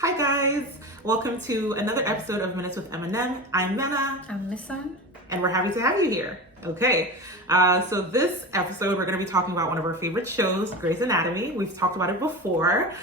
Hi guys, welcome to another episode of Minutes with M&M. I'm Mena. I'm Missan. And we're happy to have you here. Okay, so this episode we're going to be talking about one of our favorite shows, Grey's Anatomy. We've talked about it before.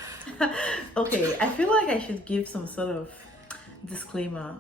Okay, I feel like I should give some sort of disclaimer.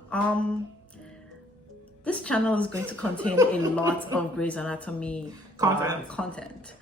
This channel is going to contain a lot of Grey's Anatomy content.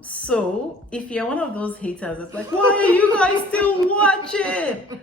So if you're one of those haters that's like, why are you guys still watching?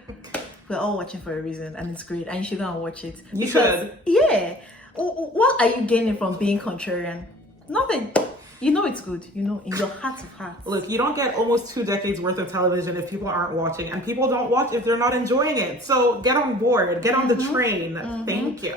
We're all watching for a reason and it's great and you should go and watch it. You should. Yeah. What are you gaining from being contrarian? Nothing. You know it's good. You know in your heart of hearts. Look, you don't get almost 2 decades worth of television if people aren't watching, and people don't watch if they're not enjoying it. So get on board, get on the train. Thank you.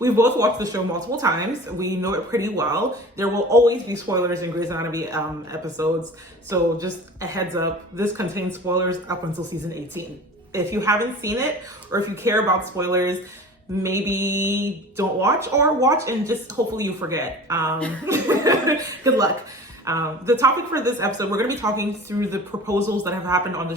We've both watched the show multiple times. We know it pretty well. There will always be spoilers in Grey's Anatomy episodes. So just a heads up, this contains spoilers up until season 18. If you haven't seen it, or if you care about spoilers, maybe don't watch, or watch and just hopefully you forget. Good luck. The topic for this episode, we're going to be talking through the proposals that have happened on the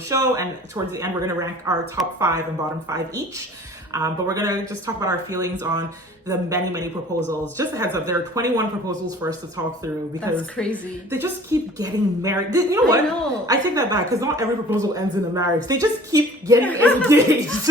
show, and towards the end we're going to rank our top 5 and bottom 5 each. But we're going to just talk about our feelings on the many proposals. Just a heads up, there are 21 proposals for us to talk through because that's crazy. They just keep getting married. You know what? I take that back because not every proposal ends in a marriage. They just keep getting engaged.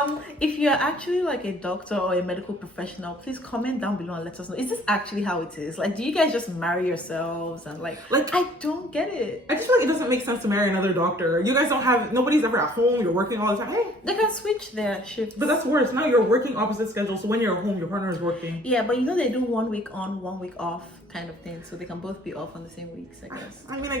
If you're actually like a doctor or a medical professional, please comment down below and let us know. Is this actually how it is? Like, do you guys just marry yourselves and like I don't get it. I just feel like it doesn't make sense to marry another doctor. You guys don't have, nobody's ever at home, you're working all the time. Hey, they can switch their shifts. But that's worse. Now you're working opposite schedules, so when you're home, your partner is working. Yeah, but you know they do 1 week on, 1 week off kind of thing, so they can both be off on the same weeks, I guess. I mean, I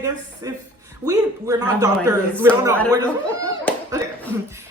guess if we're not No doctors, idea, we don't know. I don't know. Okay.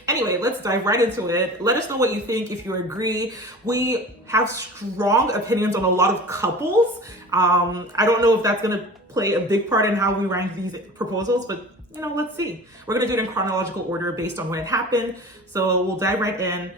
Anyway, let's dive right into it. Let us know what you think, if you agree. We have strong opinions on a lot of couples. I don't know if that's going to play a big part in how we rank these proposals, but you know, let's see. We're going to do it in chronological order based on when it happened. So we'll dive right in.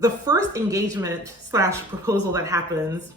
The first engagement / proposal that happens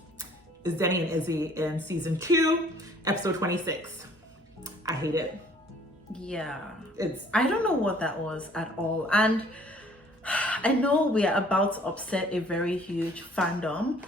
is Denny and Izzie in season 2, episode 26. I hate it. Yeah, I don't know what that was at all, and I know we are about to upset a very huge fandom,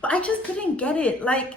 but I just didn't get it. Like,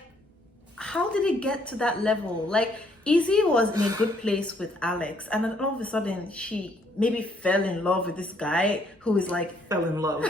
how did it get to that level? Like, Izzie was in a good place with Alex, and then all of a sudden she maybe fell in love with this guy who is like fell in love.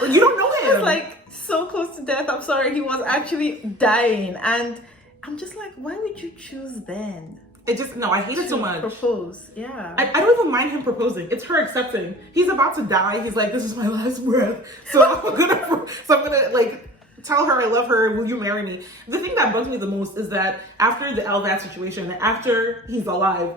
Well, you don't know him. He's like so close to death. I'm sorry, he was actually dying, and I'm just like, why would you choose then? I hate it so much. Propose, yeah. I don't even mind him proposing. It's her accepting. He's about to die. He's like, this is my last breath. So I'm gonna like tell her I love her. Will you marry me? The thing that bugs me the most is that after the LVAD situation, after he's alive,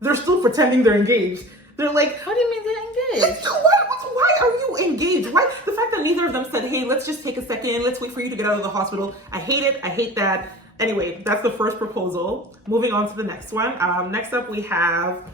they're still pretending they're engaged. They're like, how do you mean they're engaged? Why are you engaged? Why? The fact that neither of them said, hey, let's just take a second. Let's wait for you to get out of the hospital. I hate it. I hate that. Anyway, that's the first proposal. Moving on to the next one. Next up we have,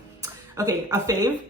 a fave,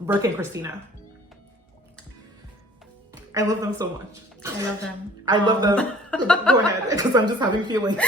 Burke and Cristina. I love them so much. I love them. I love them. Go ahead, because I'm just having feelings.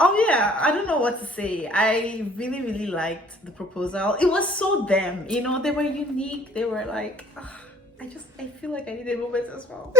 Oh yeah, I don't know what to say. I really liked the proposal. It was so them, you know, they were unique. They were like, I feel like I need a moment as well.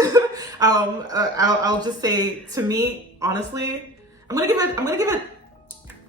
I'll just say, to me, honestly, I'm gonna give it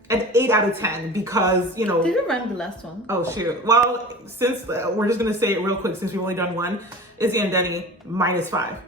an 8 out of 10 because, you know. Did we rank the last one? Oh shoot. Well, since we're just gonna say it real quick since we've only done one, Izzie and Denny -5.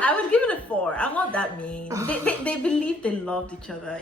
I would give it a 4. I'm not that mean. They believed they loved each other.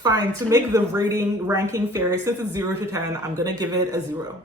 Fine. To make the ranking fair, since it's 0 to 10, I'm gonna give it a 0.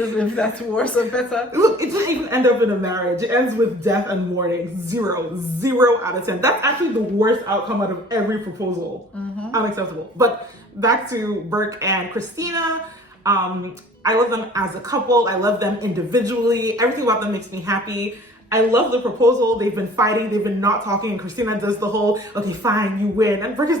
As if that's worse or better. Look, it didn't even end up in a marriage. It ends with death and mourning. 0 out of 10. That's actually the worst outcome out of every proposal. Unacceptable. But back to Burke and Cristina. I love them as a couple. I love them individually. Everything about them makes me happy. I love the proposal. They've been fighting. They've been not talking. And Cristina does the whole, okay, fine, you win. And Burke is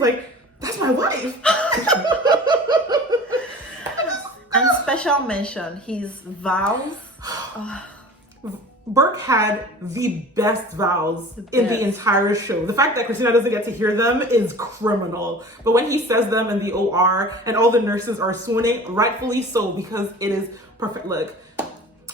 like, that's my wife. And special mention, his vows. Burke had the best vows in the entire show. The fact that Cristina doesn't get to hear them is criminal. But when he says them in the OR and all the nurses are swooning, rightfully so, because it is perfect. Look,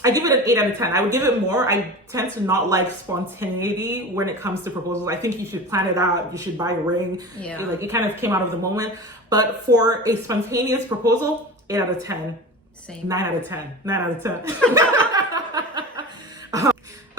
I give it an 8 out of 10. I would give it more. I tend to not like spontaneity when it comes to proposals. I think you should plan it out. You should buy a ring. Yeah. Like, it kind of came out of the moment. But for a spontaneous proposal, 8 out of 10. Same. 9 out of 10. 9 out of 10.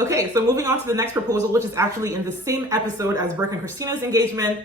Okay, so moving on to the next proposal, which is actually in the same episode as Burke and Cristina's engagement,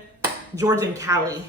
George and Callie.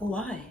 Why?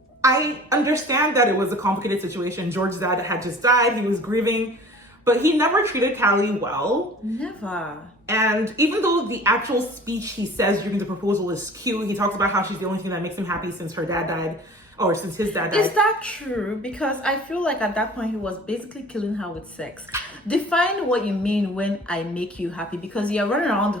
I understand that it was a complicated situation. George's dad had just died. He was grieving, but he never treated Callie well. Never. And even though the actual speech he says during the proposal is cute, he talks about how she's the only thing that makes him happy since her dad died. Or since his dad died. Is that true? Because I feel like at that point he was basically killing her with sex. Define what you mean when I make you happy, because you're running around the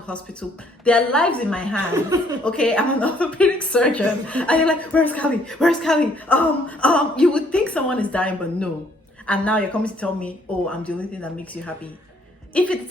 hospital. There are lives in my hands. Okay, I'm an orthopedic surgeon. And you're like, where's Callie? Where's Callie? You would think someone is dying, but no. And now you're coming to tell me, oh, I'm the only thing that makes you happy. If it's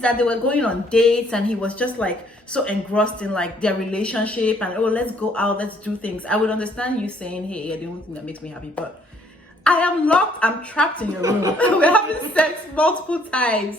that they were going on dates and he was just like so engrossed in like their relationship and, oh, let's go out, let's do things, I would understand you saying, hey, you're the only thing that makes me happy. But I am locked, I'm trapped in your room. We're having sex multiple times.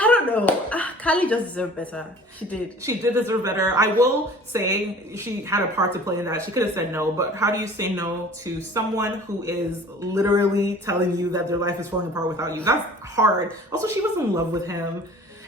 I don't know. Callie just deserved better. She did. She did deserve better. I will say she had a part to play in that. She could have said no, but how do you say no to someone who is literally telling you that their life is falling apart without you? That's hard. Also, she was in love with him.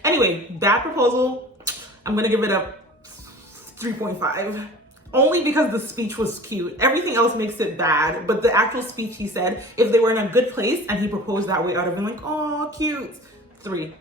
Anyway, bad proposal. I'm going to give it a 3.5. Only because the speech was cute. Everything else makes it bad, but the actual speech he said, if they were in a good place and he proposed that way, I'd have been like, oh, cute. 3.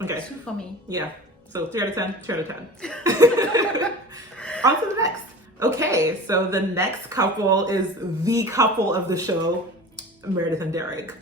Okay. 2 for me. Yeah. So 3 out of 10, 2 out of 10. On to the next. Okay, so the next couple is the couple of the show, Meredith and Derek.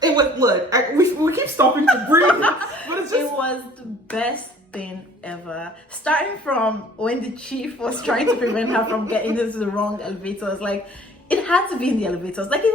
It was, look, we keep stopping to breathe, but it's just... It was the best thing ever. Starting from when the chief was trying to prevent her from getting into the wrong elevators. Like, it had to be in the elevators. Like, it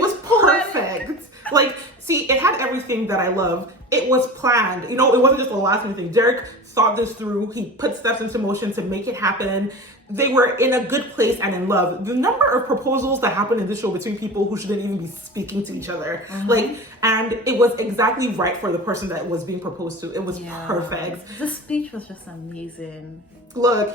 was perfect. Like, see, it had everything that I love. It was planned. You know, it wasn't just a last minute thing. Derek thought this through. He put steps into motion to make it happen. They were in a good place and in love. The number of proposals that happened in this show between people who shouldn't even be speaking to each other. Like, and it was exactly right for the person that was being proposed to. It was perfect. The speech was just amazing. Look,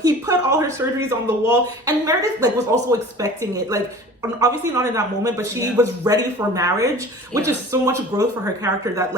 he put all her surgeries on the wall, and Meredith was also expecting it. Like, obviously not in that moment, but she was ready for marriage, which is so much growth for her character that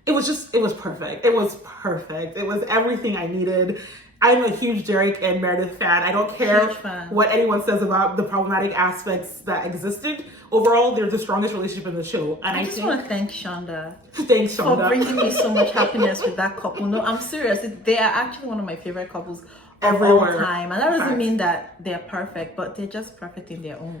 it was perfect. It was perfect. It was everything I needed. I'm a huge Derek and Meredith fan. I don't care what anyone says about the problematic aspects that existed. Overall, they're the strongest relationship in the show. And I just want to thank Shonda. Thanks, Shonda. For bringing me so much happiness with that couple. No, I'm serious. They are actually one of my favorite couples of all time. And that doesn't mean that they're perfect, but they're just perfect in their own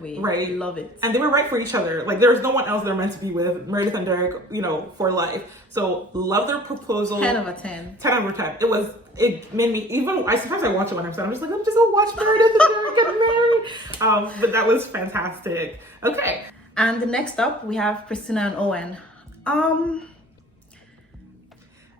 way. Right. I love it. And they were right for each other. Like, there's no one else they're meant to be with. Meredith and Derek, for life. So, love their proposal. 10 over 10. 10 over 10. It made me, sometimes I watch it when I'm sad. I'm just like, let me just go watch Meredith and Derek get married. But that was fantastic. Okay. And the next up, we have Cristina and Owen.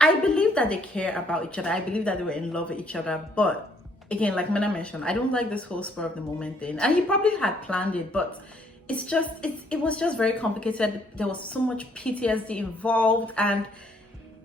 I believe that they care about each other. I believe that they were in love with each other. But again, like Mena mentioned, I don't like this whole spur of the moment thing. And he probably had planned it, but it was just very complicated. There was so much PTSD involved, and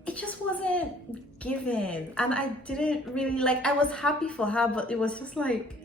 it just wasn't given. And I didn't really I was happy for her, but it was just like,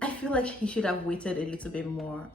I feel like he should have waited a little bit more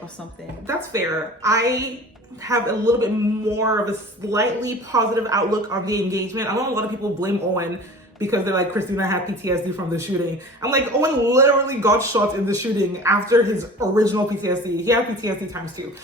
or something. That's fair. I have a little bit more of a slightly positive outlook on the engagement. I know a lot of people blame Owen because they're like, Cristina had PTSD from the shooting. I'm like, Owen literally got shot in the shooting after his original PTSD. He had PTSD times 2.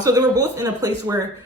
So they were both in a place where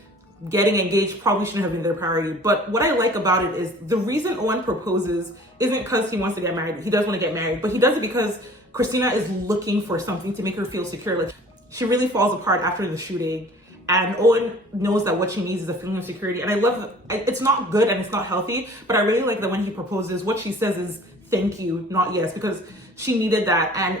getting engaged probably shouldn't have been their priority. But what I like about it is the reason Owen proposes isn't because he wants to get married. He does want to get married, but he does it because Cristina is looking for something to make her feel secure. Like, she really falls apart after the shooting, and Owen knows that what she needs is a feeling of security. And I love that. It's not good and it's not healthy, but I really like that when he proposes, what she says is thank you, not yes, because she needed that. And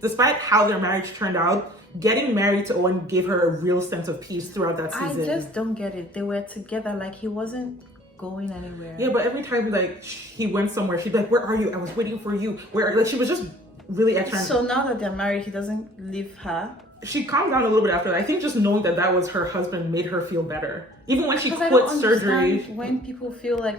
despite how their marriage turned out, getting married to Owen gave her a real sense of peace throughout that season. I just don't get it. They were together, like he wasn't going anywhere. Yeah, but every time like he went somewhere, she'd be like, "Where are you? I was waiting for you." Where, like, she was just really extra. So now that they're married, he doesn't leave her. She calmed down a little bit after that. I think just knowing that was her husband made her feel better. Even when she quit surgery. When people feel like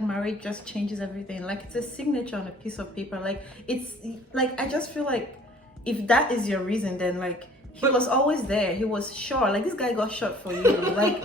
marriage just changes everything, like it's a signature on a piece of paper. Like it's like, I just feel like if that is your reason, then like he was always there. He was sure. Like, this guy got shot for you. Like,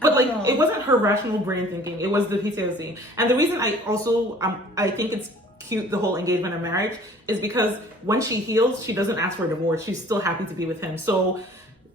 but like it wasn't her rational brain thinking. It was the PTSD. And the reason I also I think it's cute, the whole engagement and marriage, is because when she heals, she doesn't ask for a divorce. She's still happy to be with him. So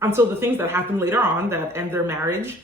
until the things that happen later on that end their marriage,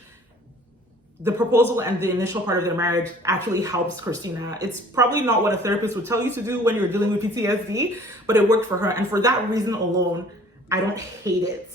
the proposal and the initial part of their marriage actually helps Cristina. It's probably not what a therapist would tell you to do when you're dealing with PTSD, but it worked for her. And for that reason alone, I don't hate it.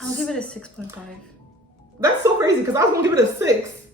I'll give it a 6.5. That's so crazy, because I was gonna give it a 6.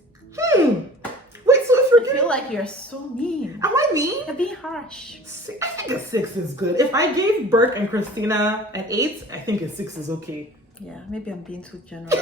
Wait, so if you're I feel like you're so mean. Am I mean? You're being harsh. I think a 6 is good. If I gave Burke and Cristina an 8, I think a 6 is okay. Yeah, maybe I'm being too generous.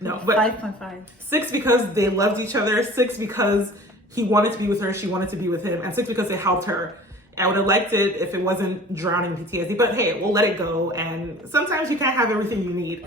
No, but 5.5. 6 because they loved each other. 6 because he wanted to be with her, she wanted to be with him, and 6 because it helped her. I would have liked it if it wasn't drowning PTSD, but hey, we'll let it go. And sometimes you can't have everything you need.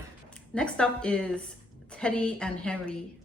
Next up is Teddy and Henry.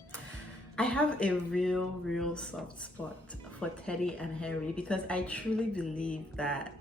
I have a real soft spot for Teddy and Henry because I truly believe that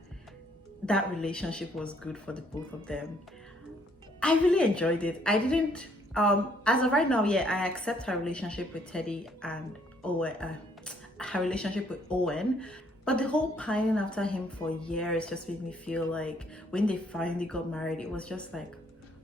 that relationship was good for the both of them. I really enjoyed it. I didn't, as of right now, yeah, I accept her relationship with Teddy and Owen, her relationship with Owen, but the whole pining after him for years just made me feel like when they finally got married, it was just like,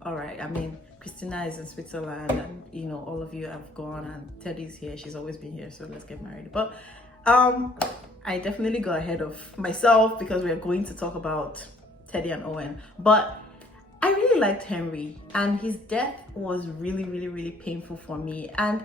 all right, I mean, Cristina is in Switzerland and, you know, all of you have gone and Teddy's here. She's always been here, so let's get married. But I definitely got ahead of myself because we're going to talk about Teddy and Owen. But I really liked Henry, and his death was really painful for me. And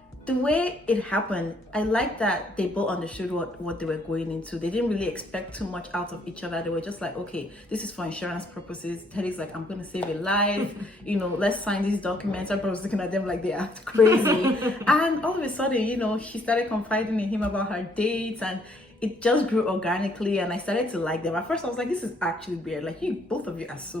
the way it happened, I like that they both understood what they were going into. They didn't really expect too much out of each other. They were just like, okay, this is for insurance purposes. Teddy's like, I'm going to save a life. You know, let's sign these documents. I was looking at them like they act crazy. And all of a sudden, you know, she started confiding in him about her dates, and it just grew organically, and I started to like them. At first I was like, this is actually weird. Like, both of you are so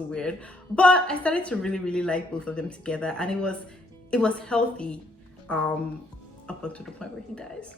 weird. But I started to really like both of them together, and it was healthy. Up until the point where he dies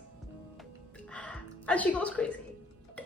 and she goes crazy.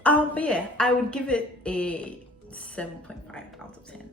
But yeah, I would give it a 7.5 out of 10.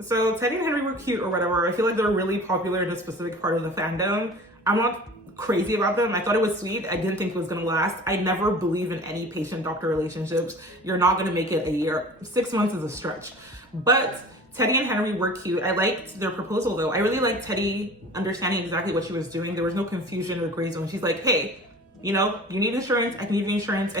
So Teddy and Henry were cute or whatever. I feel like they're really popular in a specific part of the fandom. I'm not crazy about them. I thought it was sweet. I didn't think it was gonna last. I never believe in any patient-doctor relationships. You're not gonna make it a year. 6 months is a stretch. But Teddy and Henry were cute. I liked their proposal though. I really liked Teddy understanding exactly what she was doing. There was no confusion or gray zone. She's like, hey, you know, you need insurance. I can give you insurance. I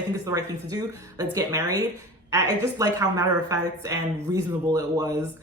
think it's the right thing to do. Let's get married. I just like how matter of fact and reasonable it was.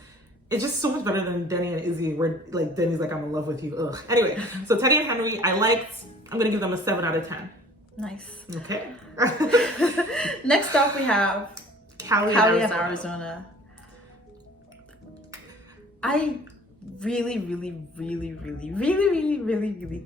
It's just so much better than Denny and Izzie, where like Denny's like, I'm in love with you. Ugh. Anyway, so Teddy and Henry, I liked. I'm gonna give them a 7 out of 10. Nice. Okay. Next up, we have Callie and Arizona. I really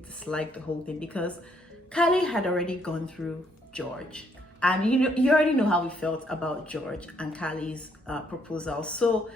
disliked the whole thing because Callie had already gone through George, and you already know how we felt about George and Callie's proposal. So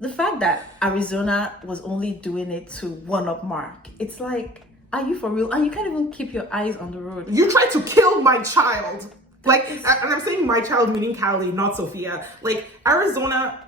the fact that Arizona was only doing it to one-up Mark, it's like, are you for real? And you can't even keep your eyes on the road. You tried to kill my child. Like, and I'm saying my child meaning Callie, not Sophia. Like, Arizona,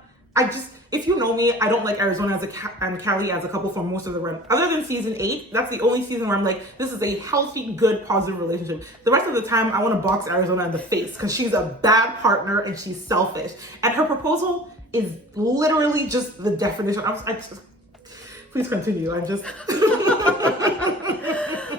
if you know me, I don't like Arizona and Callie as a couple for most of the run. Other than season 8, that's the only season where I'm like, this is a healthy, good, positive relationship. The rest of the time, I want to box Arizona in the face because she's a bad partner and she's selfish. And her proposal is literally just the definition. Please continue.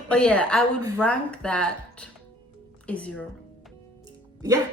But yeah, I would rank that a 0. Yeah.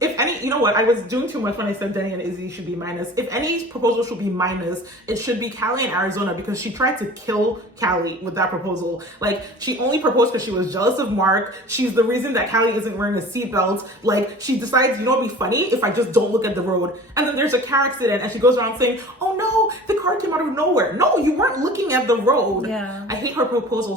If you know what? I was doing too much when I said Denny and Izzie should be minus. If any proposal should be minus, it should be Callie in Arizona, because she tried to kill Callie with that proposal. Like, she only proposed because she was jealous of Mark. She's the reason that Callie isn't wearing a seatbelt. Like, she decides, you know what'd be funny? If I just don't look at the road. And then there's a car accident and she goes around saying, oh no, the car came out of nowhere. No, you weren't looking at the road. Yeah. I hate her proposal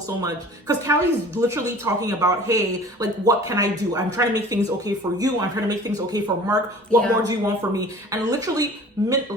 so much, because Callie's literally talking about, hey, like, what can I do? I'm trying to make things okay for you. I'm trying to make things okay for Mark. What more do you want from me? And literally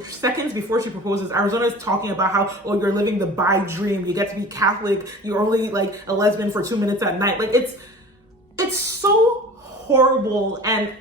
seconds before she proposes, Arizona is talking about how, oh, you're living the bi dream. You get to be Catholic. You're only like a lesbian for 2 minutes at night. Like, it's so horrible, and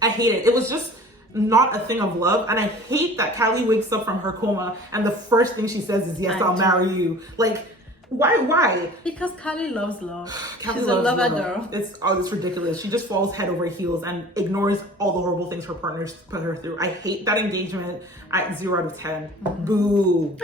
I hate it. It was just not a thing of love, and I hate that Callie wakes up from her coma and the first thing she says is, yes, I'll marry you. Like, why? Because Callie loves love. Callie She's loves a lover love. girl. It's ridiculous. She just falls head over heels and ignores all the horrible things her partners put her through. I hate that engagement at 0 out of 10. Boo.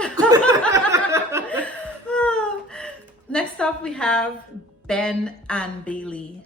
Next up, we have Ben and Bailey.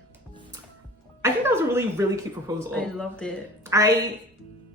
I think that was a really, really cute proposal. I loved it.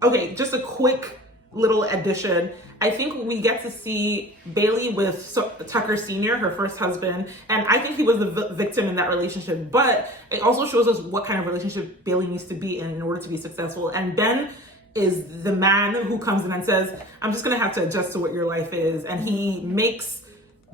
Okay, just a quick little addition. I think we get to see Bailey with Tucker Sr., her first husband, and I think he was the victim in that relationship, but it also shows us what kind of relationship Bailey needs to be in order to be successful. And Ben is the man who comes in and says, I'm just gonna have to adjust to what your life is, and he makes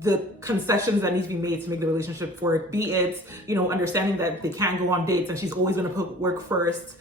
the concessions that need to be made to make the relationship work, be it, you know, understanding that they can't go on dates and she's always going to put work first.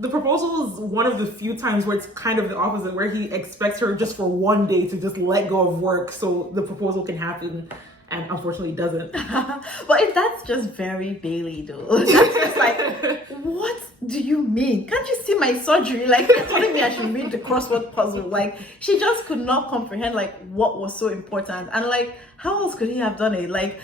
The proposal is one of the few times where it's kind of the opposite, where he expects her just for one day to just let go of work so the proposal can happen, and unfortunately doesn't. But if that's just very Bailey though, that's just like, what do you mean? Can't you see my surgery? Like, you're telling me I should read the crossword puzzle. Like, she just could not comprehend like what was so important, and like, how else could he have done it? Like,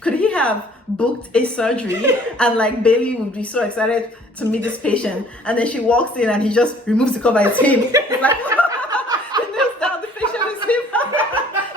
could he have booked a surgery and like Bailey would be so excited to meet this patient, and then she walks in and he just removes the cover? It's him. It's like, he kneels down, the patient is him.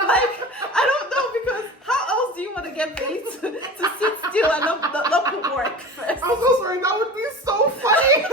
Like, I don't know, because how else do you want to get Bailey to sit still and not put work first? I'm so sorry, that would be so funny.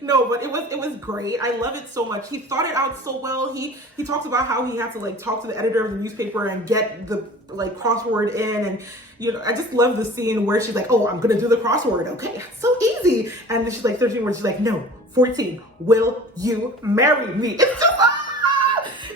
No, but it was great. I love it so much. He thought it out so well. He talks about how he had to like talk to the editor of the newspaper and get the like crossword in, and you know, I just love the scene where she's like, oh, I'm gonna do the crossword. Okay, it's so easy. And then she's like 13 words. She's like, no, 14. Will you marry me? It's just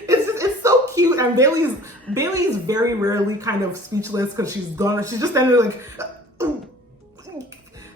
it's so cute. And Bailey's very rarely kind of speechless because she's gone. She's just standing there like.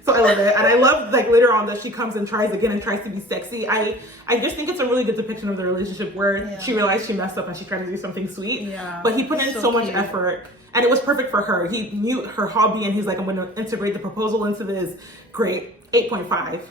So I love it. And I love like later on that she comes and tries again and tries to be sexy. I just think it's a really good depiction of the relationship where she realized she messed up and she tried to do something sweet. Yeah. But he put in so much effort, and it was perfect for her. He knew her hobby and he's like, I'm going to integrate the proposal into this. Great. 8.5.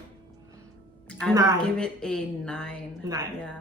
I would give it a 9. 9. Yeah.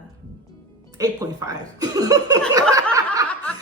8.5.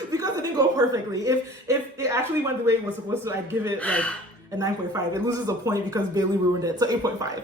Because it didn't go perfectly. If it actually went the way it was supposed to, I'd give it like a 9.5. It loses a point because Bailey ruined it. So 8.5.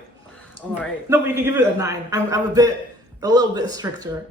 All right. No, but you can give it a 9. I'm a little bit stricter.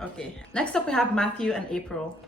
Okay. Next up, we have Mathew and April.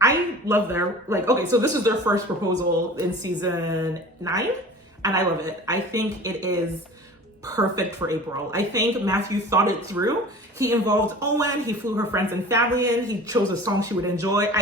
I love their, like, okay, so this is their first proposal in season 9, and I love it. I think it is perfect for April. I think Mathew thought it through. He involved Owen. He flew her friends and family in. He chose a song she would enjoy.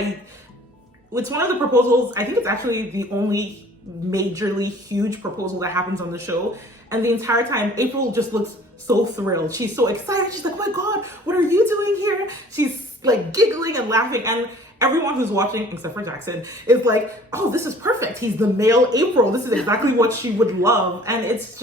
It's one of the proposals, I think it's actually the only majorly huge proposal that happens on the show, and the entire time April just looks so thrilled. She's so excited. She's like, oh my god, what are you doing here? She's like giggling and laughing, and everyone who's watching except for Jackson is like, oh, this is perfect. He's the male April. This is exactly what she would love, and it's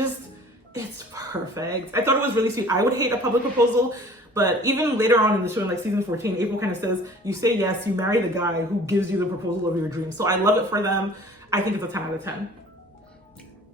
perfect. I thought it was really sweet. I would hate a public proposal, but even later on in the show, in like season 14, April kind of says, you say yes, you marry the guy who gives you the proposal of your dreams. So I love it for them. I think it's a 10 out of 10.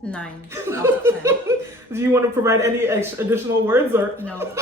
9 out of 10. Do you want to provide any additional words or? No.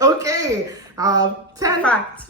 Okay. 10. Fact.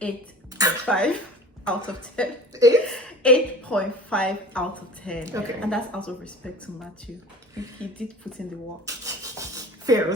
8.5 out of 10. 8? 8.5 out of 10. Okay. And that's out of respect to Mathew. He did put in the work. Fair.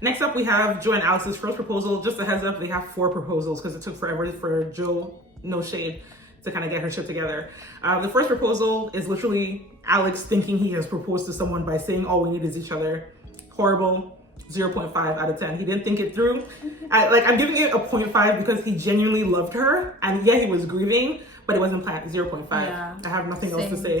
Next up, we have Joe and Alex's first proposal. Just a heads up, they have 4 proposals because it took forever for Joe, no shade, to kind of get her shit together. The first proposal is literally Alex thinking he has proposed to someone by saying all we need is each other. Horrible. 0.5 out of 10. He didn't think it through. I'm giving it a 0.5 because he genuinely loved her, and yeah, he was grieving, but it wasn't planned. 0.5. Yeah. I have nothing else to say.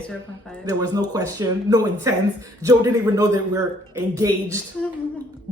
0.5. There was no question, no intent. Joe didn't even know that we're engaged.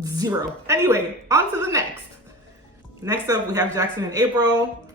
0. Anyway, on to the next. Next up, we have Jackson and April.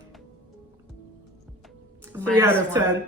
3 out of 10.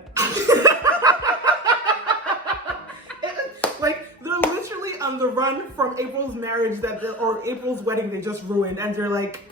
They're literally on the run from April's marriage or April's wedding they just ruined, and they're like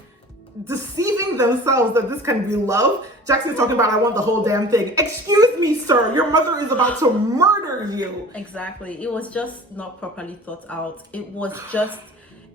deceiving themselves that this can be love. Jackson's talking about, I want the whole damn thing. Excuse me, sir, your mother is about to murder you. Exactly. It was just not properly thought out. It was just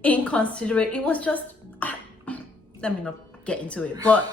inconsiderate. It was just let me not get into it, but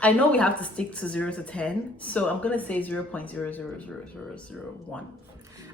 I know we have to stick to 0 to 10, so I'm gonna say 0.0000001.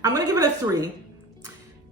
I'm gonna give it a 3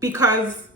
because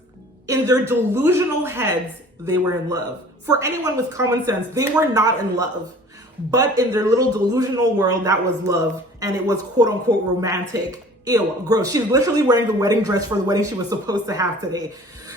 in their delusional heads they were in love. For anyone with common sense, they were not in love, but in their little delusional world that was love, and it was quote unquote romantic. Ew, gross. She's literally wearing the wedding dress for the wedding she was supposed to have today.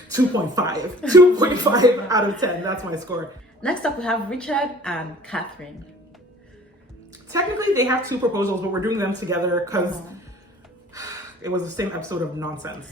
2.5. 2.5 out of 10. That's my score. Next up, we have Richard and Catherine. Technically, they have 2 proposals, but we're doing them together because it was the same episode of nonsense.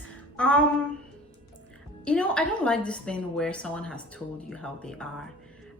You know, I don't like this thing where someone has told you how they are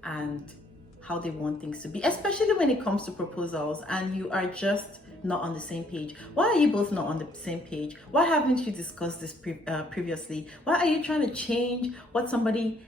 and how they want things to be, especially when it comes to proposals and you are just not on the same page. Why are you both not on the same page? Why haven't you discussed this previously? Why are you trying to change what somebody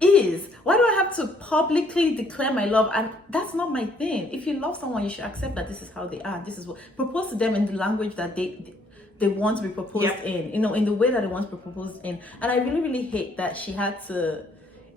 is? Why do I have to publicly declare my love? And that's not my thing. If you love someone, you should accept that this is how they are. This is what, propose to them in the language that they want to be proposed in, you know, in the way that they want to be proposed in. And I really, really hate that she had to,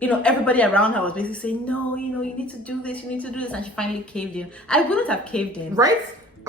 you know, everybody around her was basically saying, no, you know, you need to do this, and she finally caved in. I wouldn't have caved in. Right?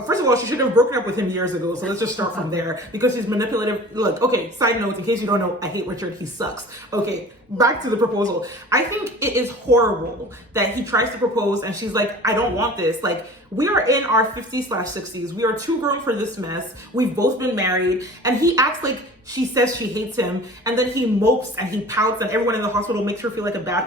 First of all, she should have broken up with him years ago, so let's just start from there, because she's manipulative. Look, okay, side note, in case you don't know, I hate Richard, he sucks. Okay, back to the proposal. I think it is horrible that he tries to propose and she's like, I don't want this. Like, we are in our 50s/60s. We are too grown for this mess. We've both been married, and he acts like she says she hates him, and then he mopes and he pouts, and everyone in the hospital makes her feel like a bad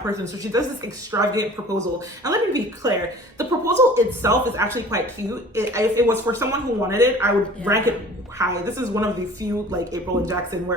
person. So she does this extravagant proposal. And let me be clear, the proposal itself is actually quite cute. If it was for someone who wanted it, I would rank it high. This is one of the few, like April and Jackson,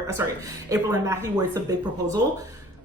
April and Mathew, where it's a big proposal.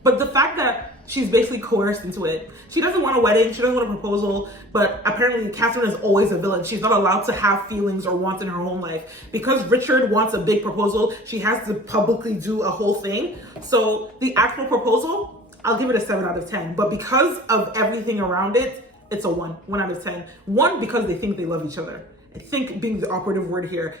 But the fact that she's basically coerced into it. She doesn't want a wedding, she doesn't want a proposal, but apparently Catherine is always a villain. She's not allowed to have feelings or wants in her own life. Because Richard wants a big proposal, she has to publicly do a whole thing. So the actual proposal, I'll give it a 7 out of 10. But because of everything around it, it's a 1 out of 10. 1, because they think they love each other. I think being the operative word here,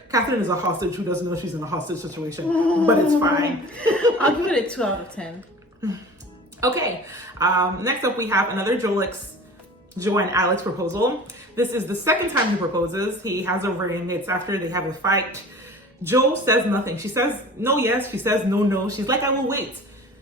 Catherine is a hostage who doesn't know she's in a hostage situation, but it's fine. I'll give it a 2 out of 10. Okay, next up we have another Jolex, Joe and Alex proposal. This is the second time he proposes. He has a ring. It's after they have a fight. Joe says nothing. She says no yes. She says no. She's like, I will wait.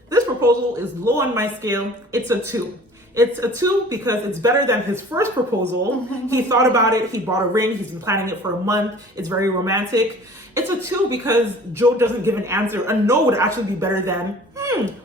This proposal is low on my scale. It's a 2. It's a 2 because it's better than his first proposal. He thought about it. He bought a ring. He's been planning it for a month. It's very romantic. It's a 2 because Joe doesn't give an answer. A no would actually be better than,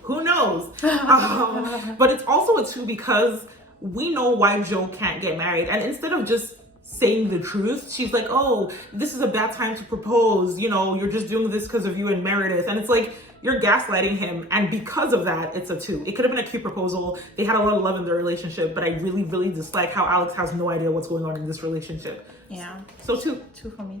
who knows? But it's also a 2 because we know why Joe can't get married. And instead of just saying the truth, she's like, oh, this is a bad time to propose. You know, you're just doing this because of you and Meredith. And it's like, you're gaslighting him. And because of that, it's a 2. It could have been a cute proposal. They had a lot of love in their relationship, but I really, really dislike how Alex has no idea what's going on in this relationship. Yeah. So 2. 2 for me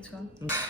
too.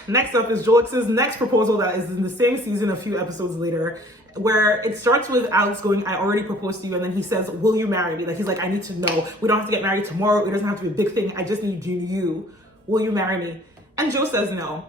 Next up is Jolex's next proposal that is in the same season a few episodes later, where it starts with Alex going, I already proposed to you, and then he says, will you marry me? Like, he's like, I need to know. We don't have to get married tomorrow. It doesn't have to be a big thing. I just need you. Will you marry me? And Joe says no.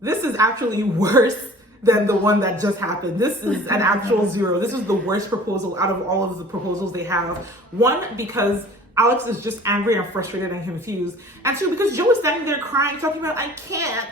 This is actually worse than the one that just happened. This is an actual 0. This is the worst proposal out of all of the proposals they have. 1, because Alex is just angry and frustrated and confused. And 2, because Joe is standing there crying, talking about, I can't.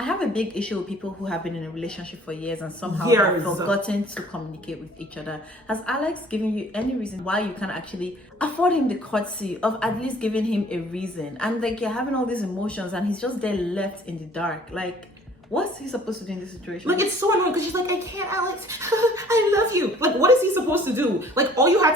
I have a big issue with people who have been in a relationship for years and somehow have forgotten to communicate with each other. Has Alex given you any reason why you can actually afford him the courtesy of at least giving him a reason? And like, you're having all these emotions and he's just there left in the dark. Like, what's he supposed to do in this situation? Like, it's so annoying because she's like, I can't, Alex. I love you. Like, what is he supposed to do? Like, all she had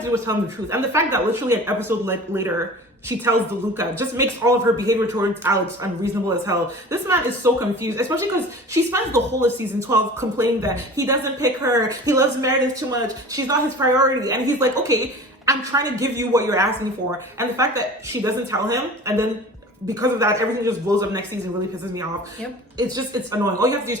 to do was tell him the truth. And the fact that literally an episode later, she tells Deluca just makes all of her behavior towards Alex unreasonable as hell. This man is so confused, especially because she spends the whole of season 12 complaining that he doesn't pick her. He loves Meredith too much. She's not his priority. And he's like, okay, I'm trying to give you what you're asking for. And the fact that she doesn't tell him, and then because of that, everything just blows up next season, really pisses me off. Yep. It's annoying. All you have to do is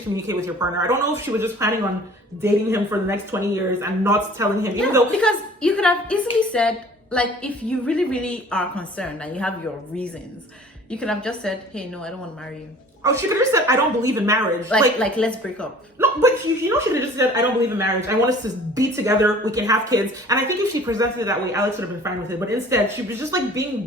communicate with your partner. I don't know if she was just planning on dating him for the next 20 years and not telling him, even though... Because you could have easily said, like, if you really, really are concerned and you have your reasons, you could have just said, hey, no, I don't want to marry you. Oh, she could have said, I don't believe in marriage. Like let's break up. No, but she could have just said, I don't believe in marriage. I want us to be together. We can have kids. And I think if she presented it that way, Alex would have been fine with it. But instead, she was just like being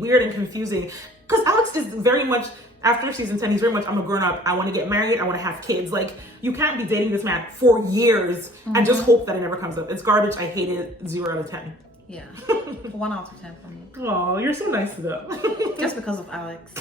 weird and confusing. Because Alex is very much, after season 10, he's very much, I'm a grown up. I want to get married. I want to have kids. Like, you can't be dating this man for years and just hope that it never comes up. It's garbage. I hate it. 0 out of 10. Yeah. 1 out of 10 for me. Oh, you're so nice to them. Just because of Alex.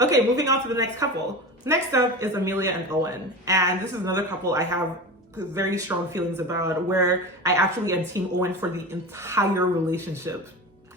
Okay, moving on to the next couple. Next up is Amelia and Owen. And this is another couple I have very strong feelings about, where I actually am Team Owen for the entire relationship.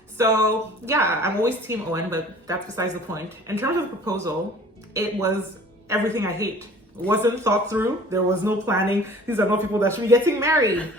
So yeah, I'm always Team Owen, but that's besides the point. In terms of the proposal, it was everything I hate. It wasn't thought through. There was no planning. These are not people that should be getting married.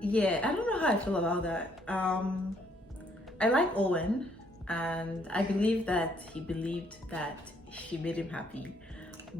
Yeah, I don't know how I feel about that. I like Owen, and I believe that he believed that she made him happy,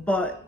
but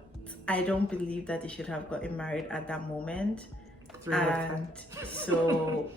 I don't believe that they should have gotten married at that moment. And so,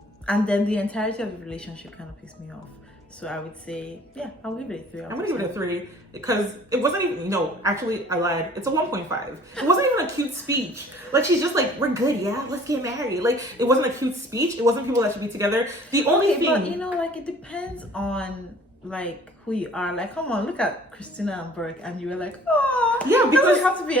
and then the entirety of the relationship kind of pissed me off. So I would say, yeah, I'll give it a 3. I'm gonna give it a 3 because it wasn't even, no, actually I lied. It's a 1.5. It wasn't even a cute speech. Like, she's just like, we're good, yeah, let's get married. Like, it wasn't a cute speech. It wasn't people that should be together. The only thing, but you know, like, it depends on like who you are. Like, come on, look at Cristina and Burke, and you were like, oh, yeah, because it has to be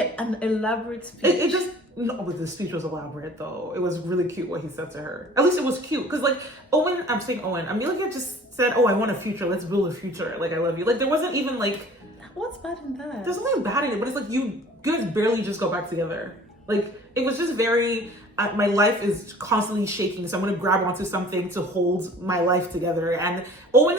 an elaborate speech. It just, no, but the speech was elaborate though. It was really cute what he said to her. At least it was cute. Because like Owen, I'm saying Owen, Amelia just said, oh, I want a future. Let's build a future. Like, I love you. Like, there wasn't even like... What's bad in that? There's nothing bad in it, but it's like you guys barely just go back together. Like, it was just very... my life is constantly shaking, so I'm gonna grab onto something to hold my life together. And Owen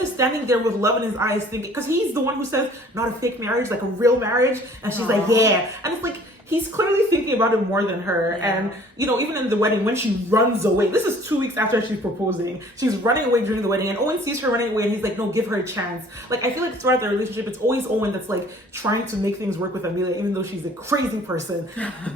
is standing there with love in his eyes thinking... Because he's the one who says, not a fake marriage, like a real marriage. And she's like, yeah. And it's like... He's clearly thinking about it more than her. Yeah. And, you know, even in the wedding, when she runs away, this is 2 weeks after she's proposing. She's running away during the wedding, and Owen sees her running away, and he's like, no, give her a chance. Like, I feel like throughout the relationship, it's always Owen that's like trying to make things work with Amelia, even though she's a crazy person.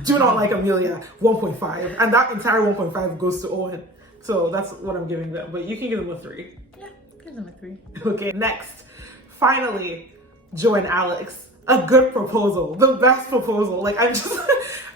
Do not like Amelia. 1.5. And that entire 1.5 goes to Owen. So that's what I'm giving them. But you can give them a 3. Yeah, give them a 3. Okay, next. Finally, Joe and Alex. A good proposal, the best proposal. Like,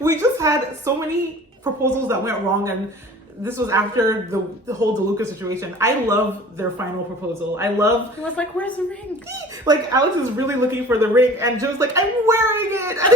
we just had so many proposals that went wrong, and this was after the whole Deluca situation. I love their final proposal. I love... It was like, where's the ring? Like, Alex is really looking for the ring, and Joe's like, I'm wearing it. And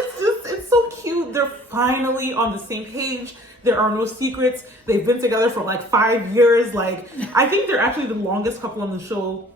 it's so cute. They're finally on the same page. There are no secrets. They've been together for like 5 years. Like, I think they're actually the longest couple on the show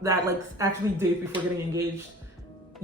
that like actually date before getting engaged.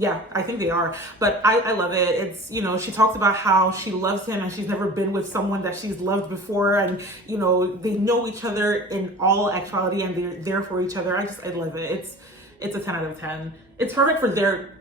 Yeah, I think they are. But I love it. It's, you know, she talks about how she loves him and she's never been with someone that she's loved before. And, you know, they know each other in all actuality and they're there for each other. I love it. It's a 10 out of 10. It's perfect for their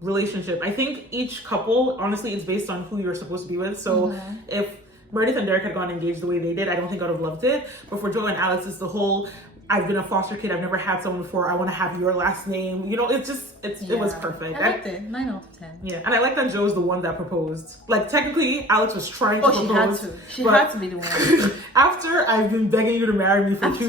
relationship. I think each couple, honestly, it's based on who you're supposed to be with. So if Meredith and Derek had gone engaged the way they did, I don't think I would have loved it. But for Joe and Alex, it's the whole... I've been a foster kid. I've never had someone before. I want to have your last name. You know, it was perfect. I liked it. 9 out of 10. Yeah, and I like that Joe's the one that proposed. Like, technically, Alex was trying to propose. She had to be the one. After I've been begging you to marry me for 2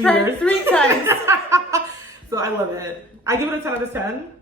years. 3 times. So I love it. I give it a 10 out of 10.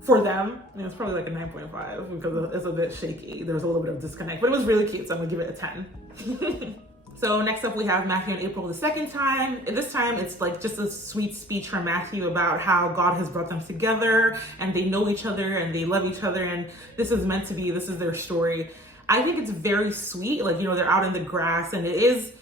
For them, it's probably like a 9.5 because it's a bit shaky. There's a little bit of disconnect, but it was really cute, so I'm gonna give it a 10. So next up we have Mathew and April the second time. And this time it's like just a sweet speech from Mathew about how God has brought them together and they know each other and they love each other and this is meant to be, this is their story. I think it's very sweet. Like, you know, they're out in the grass and it is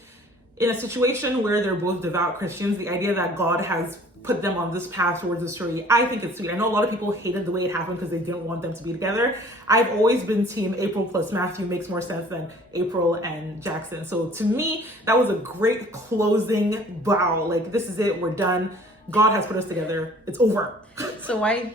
in a situation where they're both devout Christians. The idea that God has put them on this path towards the story, I think it's sweet. I know a lot of people hated the way it happened because they didn't want them to be together. I've always been team April plus Mathew makes more sense than April and Jackson. So to me, that was a great closing bow. Like, this is it, we're done. God has put us together, it's over. So why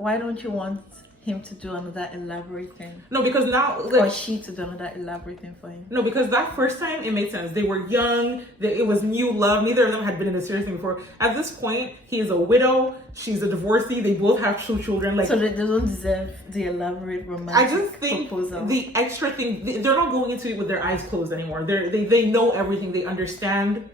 don't you want him to do another elaborate thing? No, because now, like, or she to do another elaborate thing for him? No, because that first time it made sense. They were young, it was new love. Neither of them had been in a serious thing before. At this point, he is a widow, she's a divorcee, they both have 2 children. Like, so they don't deserve the elaborate romantic I just think proposal. The extra thing, they're not going into it with their eyes closed anymore. They know everything. They understand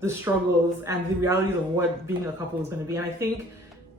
the struggles and the realities of what being a couple is going to be. And I think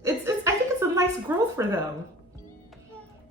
it's a nice growth for them.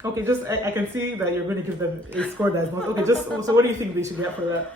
Okay, just I can see that you're going to give them a score that's not okay. Just so, what do you think they should get for that?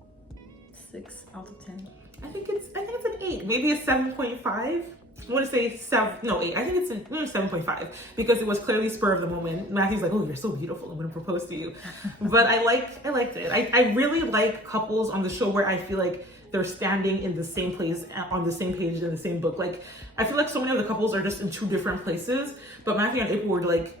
6 out of 10. I think it's an 8, maybe a 7.5. I want to say 7. No, 8. I think it's a 7.5 because it was clearly spur of the moment. Matthew's like, "Oh, you're so beautiful. I'm going to propose to you." But I liked it. I really like couples on the show where I feel like they're standing in the same place, on the same page, in the same book. Like, I feel like so many of the couples are just in 2 different places, but Mathew and April were like.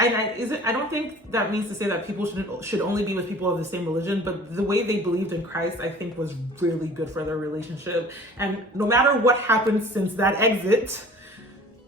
And I don't think that means to say that people should only be with people of the same religion, but the way they believed in Christ, I think, was really good for their relationship. And no matter what happened since that exit,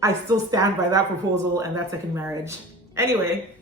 I still stand by that proposal and that second marriage. Anyway,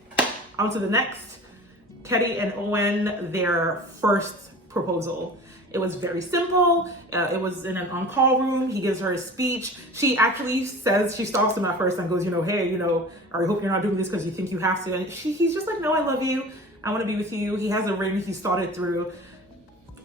on to the next. Callie and Owen, their first proposal. It was very simple. It was in an on-call room. He gives her a speech. She actually says, she stalks him at first and goes, hey, I hope you're not doing this because you think you have to. And he's just like, no, I love you. I want to be with you. He has a ring. He's thought it through.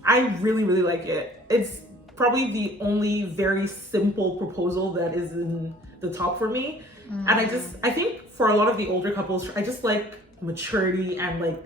I really, really like it. It's probably the only very simple proposal that is in the top for me. Mm. And I think for a lot of the older couples, I just like maturity and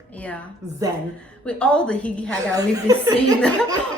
zen. With all the higgy haga we've been seeing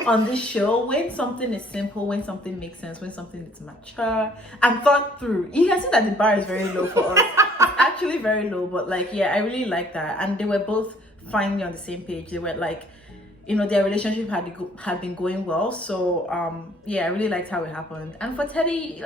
on this show, when something is simple, when something makes sense, when something is mature and thought through, you can see that the bar is very low for us. It's actually very low, but I really like that. And they were both finally on the same page. They were their relationship had been going well. So I really liked how it happened. And for Teddy,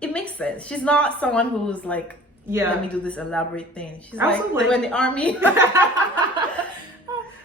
it makes sense. She's not someone who's like, let me do this elaborate thing. She's like, they were in the army.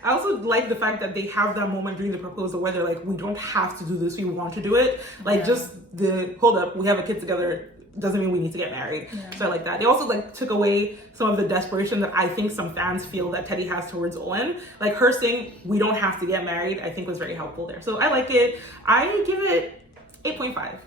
I also like the fact that they have that moment during the proposal where they're like, we don't have to do this, we want to do it. Just the, hold up, we have a kid together, doesn't mean we need to get married. Yeah. So I like that. They also took away some of the desperation that I think some fans feel that Teddy has towards Owen. Like, her saying, we don't have to get married, I think was very helpful there. So I like it. I give it 8.5.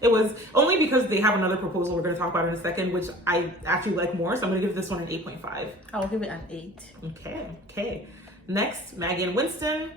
It was only because they have another proposal we're going to talk about in a second, which I actually like more. So I'm going to give this one an 8.5. I'll give it an 8. Okay. Next, Maggie and Winston.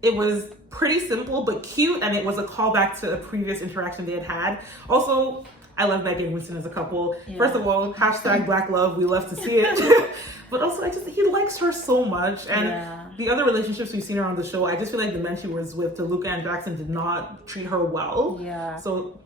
It was pretty simple but cute, and it was a callback to a previous interaction they had. Also, I love Maggie and Winston as a couple. Yeah. First of all, # Black Love. We love to see it. But also, he likes her so much. And the other relationships we've seen her on the show, I just feel like the men she was with, Deluca and Jackson, did not treat her well. Yeah. So,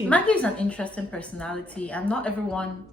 Maggie is an interesting personality, and not everyone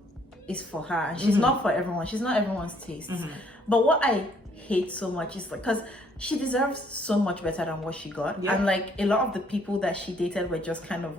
is for her. And she's not for everyone. She's not everyone's taste. Mm-hmm. But what I hate so much is because she deserves so much better than what she got. Yeah. And a lot of the people that she dated were just kind of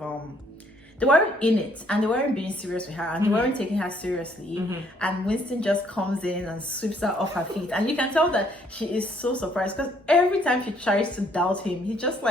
they weren't in it, and they weren't being serious with her, and they weren't taking her seriously. And Winston just comes in and sweeps her off her feet, and you can tell that she is so surprised because every time she tries to doubt him, he just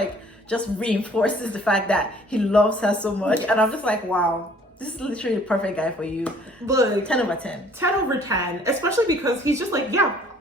reinforces the fact that he loves her so much. And I'm just like, wow, this is literally the perfect guy for you. But 10 over 10. 10 over 10, especially because he's just like,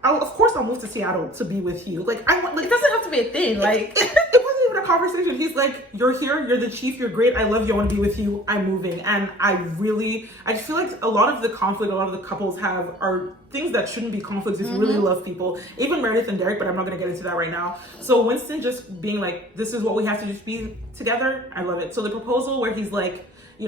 of course I'll move to Seattle to be with you. It doesn't have to be a thing. It wasn't even a conversation. He's like, you're here, you're the chief, you're great, I love you, I want to be with you, I'm moving. And I just feel like a lot of the conflict a lot of the couples have are things that shouldn't be conflicts if you really love people. Even Meredith and Derek, but I'm not going to get into that right now. So Winston just being like, this is what we have to just be together, I love it. So the proposal where he's like, he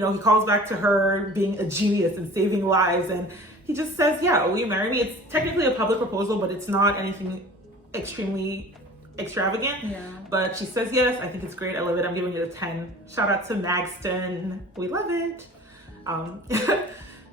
calls back to her being a genius and saving lives, and he just says, will you marry me? It's technically a public proposal, but it's not anything extremely extravagant. Yeah. But she says yes. I think it's great. I love it. I'm giving it a 10. Shout out to Magston. We love it.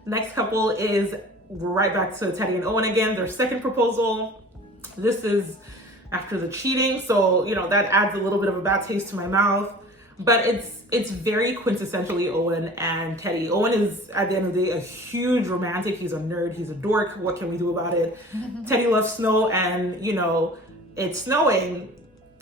Next couple is right back to Teddy and Owen again. Their second proposal. This is after the cheating, so you know that adds a little bit of a bad taste to my mouth. But it's very quintessentially Owen and Teddy. Owen is, at the end of the day, a huge romantic. He's a nerd. He's a dork. What can we do about it? Teddy loves snow, and you know it's snowing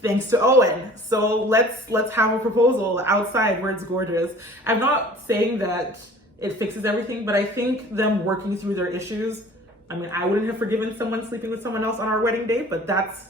thanks to Owen. So let's have a proposal outside where it's gorgeous. I'm not saying that it fixes everything, but I think them working through their issues. I mean, I wouldn't have forgiven someone sleeping with someone else on our wedding day, but that's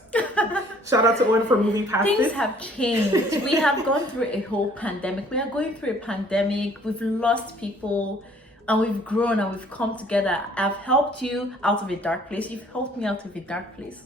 shout out to Owen for moving past it. Things have changed. We have gone through a whole pandemic. We are going through a pandemic. We've lost people and we've grown and we've come together. I've helped you out of a dark place. You've helped me out of a dark place.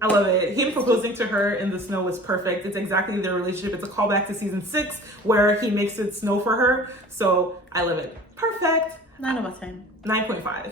I love it. Him proposing to her in the snow was perfect. It's exactly their relationship. It's a callback to season 6 where he makes it snow for her. So I love it. Perfect. 9 out of 10. 9.5.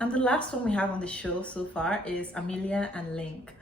And the last one we have on the show so far is Amelia and Linc.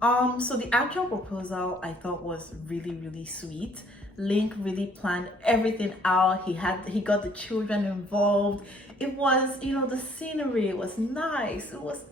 So the actual proposal I thought was really, really sweet. Linc really planned everything out. He got the children involved. It was, you know, the scenery was nice. It was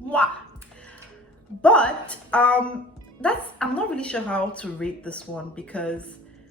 wow. But I'm not really sure how to rate this one because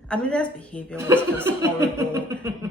Amelia's behavior was just horrible.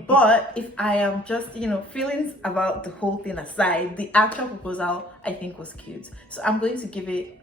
But if I am just, you know, feelings about the whole thing aside, the actual proposal I think was cute. So I'm going to give it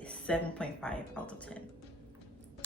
a 7.5 out of 10.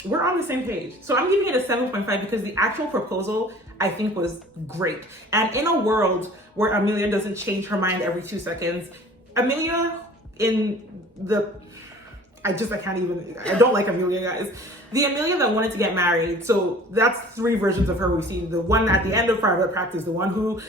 We're on the same page. So I'm giving it a 7.5 because the actual proposal I think was great. And in a world where Amelia doesn't change her mind every 2 seconds, Amelia I don't like Amelia, guys. The Amelia that wanted to get married, so that's 3 versions of her we've seen. The one at the end of private practice, the one who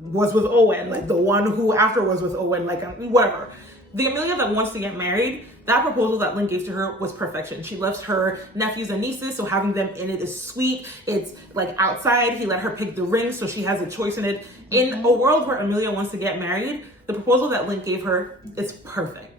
was with Owen, like the one who after was with Owen, like whatever. The Amelia that wants to get married, that proposal that Linc gave to her was perfection. She loves her nephews and nieces, so having them in it is sweet. It's like outside, he let her pick the ring, so she has a choice in it. In a world where Amelia wants to get married, the proposal that Linc gave her is perfect.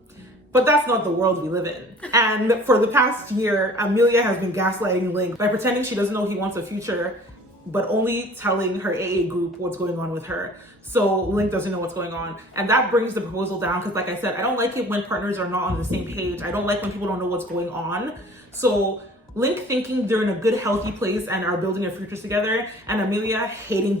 But that's not the world we live in. And for the past year, Amelia has been gaslighting Linc by pretending she doesn't know he wants a future, but only telling her AA group what's going on with her. So Linc doesn't know what's going on. And that brings the proposal down because, like I said, I don't like it when partners are not on the same page. I don't like when people don't know what's going on. So Linc thinking they're in a good, healthy place and are building a future together, and Amelia hating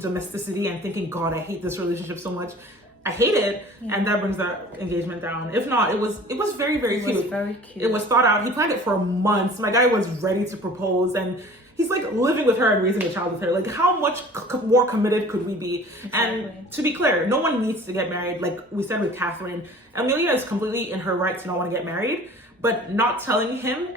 domesticity and thinking, God, I hate this relationship so much. I hate it, and that brings that engagement down. If not, it was very, very cute. It was very cute. It was thought out. He planned it for months. My guy was ready to propose, and he's like living with her and raising a child with her. Like, how much more committed could we be? Exactly. And to be clear, no one needs to get married. Like we said with Catherine, Amelia is completely in her right to not want to get married, but not telling him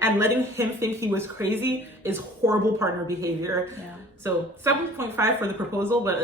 and letting him think he was crazy is horrible partner behavior. Yeah. So 7.5 for the proposal, but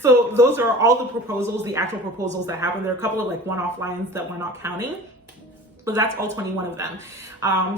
So those are all the proposals, the actual proposals that happened. There are a couple of like one-off lines that we're not counting, but that's all 21 of them.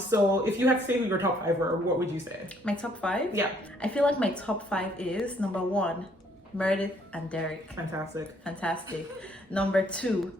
So if you had to say who your top 5 were, what would you say? My top 5? Yeah. I feel like my top 5 is number 1, Meredith and Derek. Fantastic. Number 2,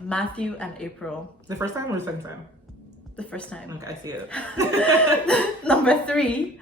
Mathew and April. The first time or the second time? The first time. Okay, I see it. Number 3,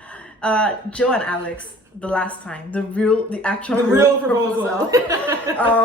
Joe and Alex. The last time, the real proposal.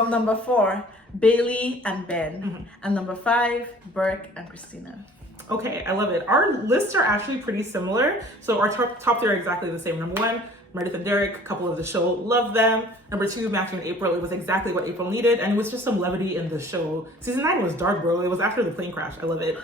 Number 4, Bailey and Ben. And number 5, Burke and Cristina. Okay, I love it. Our lists are actually pretty similar. So our top 3 are exactly the same. Number 1, Meredith and Derek, couple of the show, love them. Number 2, Mathew and April. It was exactly what April needed, and it was just some levity in the show. Season 9 was dark, bro. It was after the plane crash. I love it.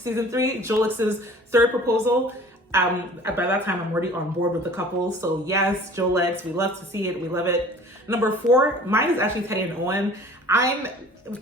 Season 3, Jolex's 3rd proposal. By that time, I'm already on board with the couple. So yes, Jolex, we love to see it. We love it. Number 4, mine is actually Teddy and Owen.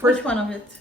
Which one of it?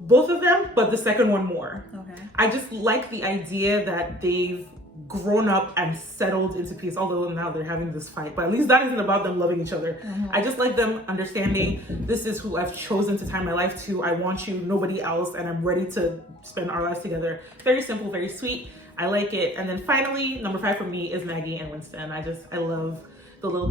Both of them, but the second one more. Okay. I just like the idea that they've grown up and settled into peace, although now they're having this fight, but at least that isn't about them loving each other. I just like them understanding this is who I've chosen to tie my life to. I want you, nobody else, and I'm ready to spend our lives together. Very simple, very sweet. I like it. And then finally, number 5 for me is Maggie and Winston. I love the little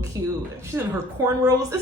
cute, she's in her cornrows.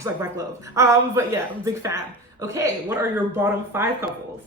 Hashtag black love. But yeah, big fan. Okay, what are your bottom 5 couples?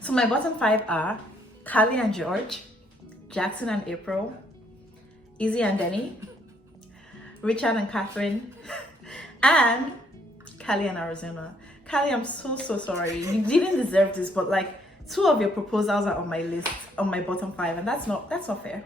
So my bottom 5 are Callie and George, Jackson and April, Izzie and Denny, Richard and Catherine, and Callie and Arizona. Callie, I'm so sorry. You didn't deserve this, but like 2 of your proposals are on my list, on my bottom 5, and that's not fair.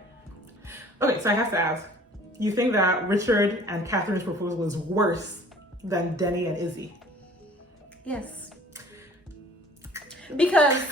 Okay, so I have to ask, you think that Richard and Catherine's proposal is worse than Denny and Izzie? Yes. Because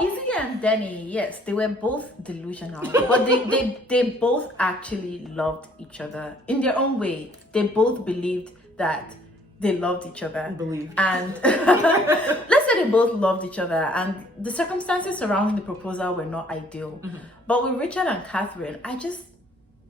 Izzie and Denny, yes, they were both delusional, but they both actually loved each other in their own way. They both believed that they loved each other. And let's say they both loved each other, and the circumstances surrounding the proposal were not ideal. But with Richard and Catherine,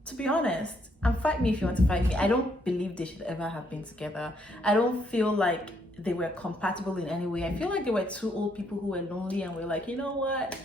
to be honest, and fight me if you want to fight me, I don't believe they should ever have been together. I don't feel like they were compatible in any way. I feel like they were 2 old people who were lonely and were like, you know what,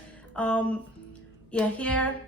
you're here,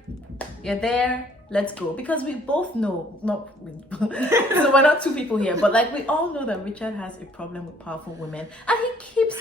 you're there, let's go. Because we both know, so we're not 2 people here, but like we all know that Richard has a problem with powerful women, and he keeps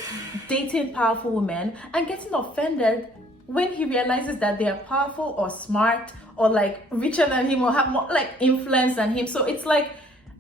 dating powerful women and getting offended when he realizes that they are powerful or smart or like richer than him or have more like influence than him. So it's like,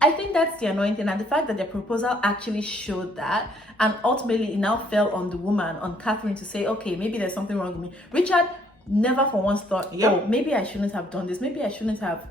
I think that's the annoying thing, and the fact that their proposal actually showed that, and ultimately it now fell on the woman, on Catherine, to say, okay, maybe there's something wrong with me. Richard never for once thought, oh, maybe I shouldn't have done this. Maybe I shouldn't have,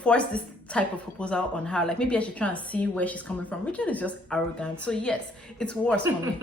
forced this type of proposal on her. Like maybe I should try and see where she's coming from. Richard is just arrogant. So yes, it's worse for me.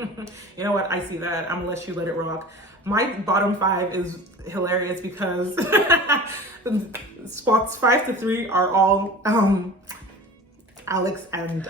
You know what? I see that. I'm gonna let you let it rock. My bottom 5 is hilarious because spots 5 to 3 are all Alex and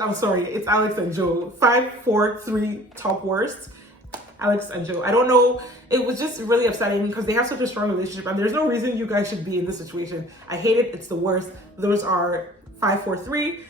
I'm sorry, it's Alex and Joe. 5, 4, 3 top worst. Alex and Joe. I don't know. It was just really upsetting because they have such a strong relationship, and there's no reason you guys should be in this situation. I hate it. It's the worst. Those are 5, 4, 3.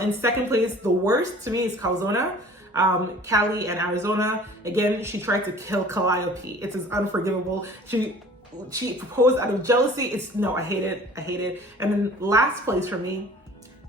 In second place, the worst to me is Calzona. Callie and Arizona. Again, she tried to kill Calliope. It's as unforgivable. She proposed out of jealousy. I hate it. I hate it. And then last place for me,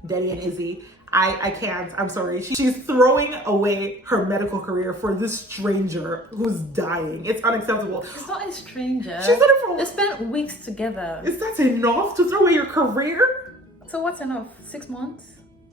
Denny and Izzie. I can't. I'm sorry. She's throwing away her medical career for this stranger who's dying. It's unacceptable. It's not a stranger. She's done it for... They spent weeks together. Is that enough to throw away your career? So what's enough? 6 months?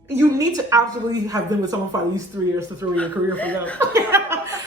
You need to absolutely have been with someone for at least 3 years to throw away your career for them.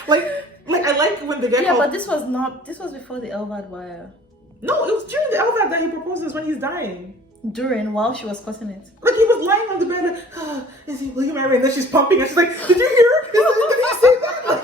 like I like when they get home. But this was before the LVAD wire. No, it was during the LVAD that he proposes when he's dying. While she was cutting it. Like he was lying on the bed and, Izzie, will you marry me? And then she's pumping and she's like, did you hear? Did he say that?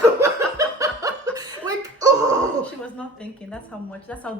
Like, oh. She was not thinking. That's how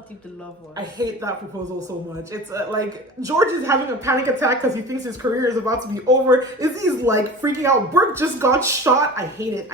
deep the love was. I hate that proposal so much. It's like George is having a panic attack because he thinks his career is about to be over. Izzie's like freaking out. Burke just got shot. I hate it.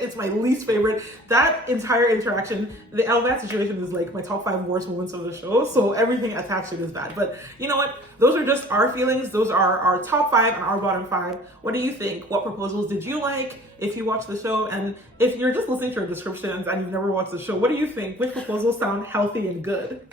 It's my least favorite. That entire interaction, the LVAD situation is like my top 5 worst moments of the show. So everything attached to it is bad. But you know what? Those are just our feelings. Those are our top 5 and our bottom 5. What do you think? What proposals did you like if you watched the show? And if you're just listening to our descriptions and you've never watched the show, what do you think? Which proposals sound healthy and good?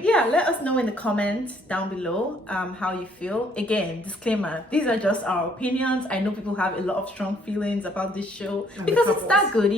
Yeah, let us know in the comments down below how you feel. Again, disclaimer, these are just our opinions. I know people have a lot of strong feelings about this show because it's that good,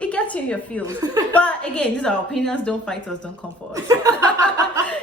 it gets you in your feels. But again, these are our opinions. Don't fight us, don't come for us.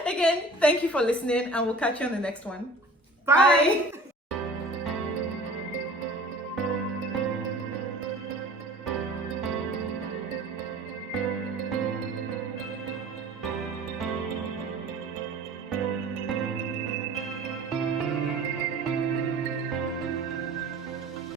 Again, thank you for listening, and we'll catch you on the next one. Bye.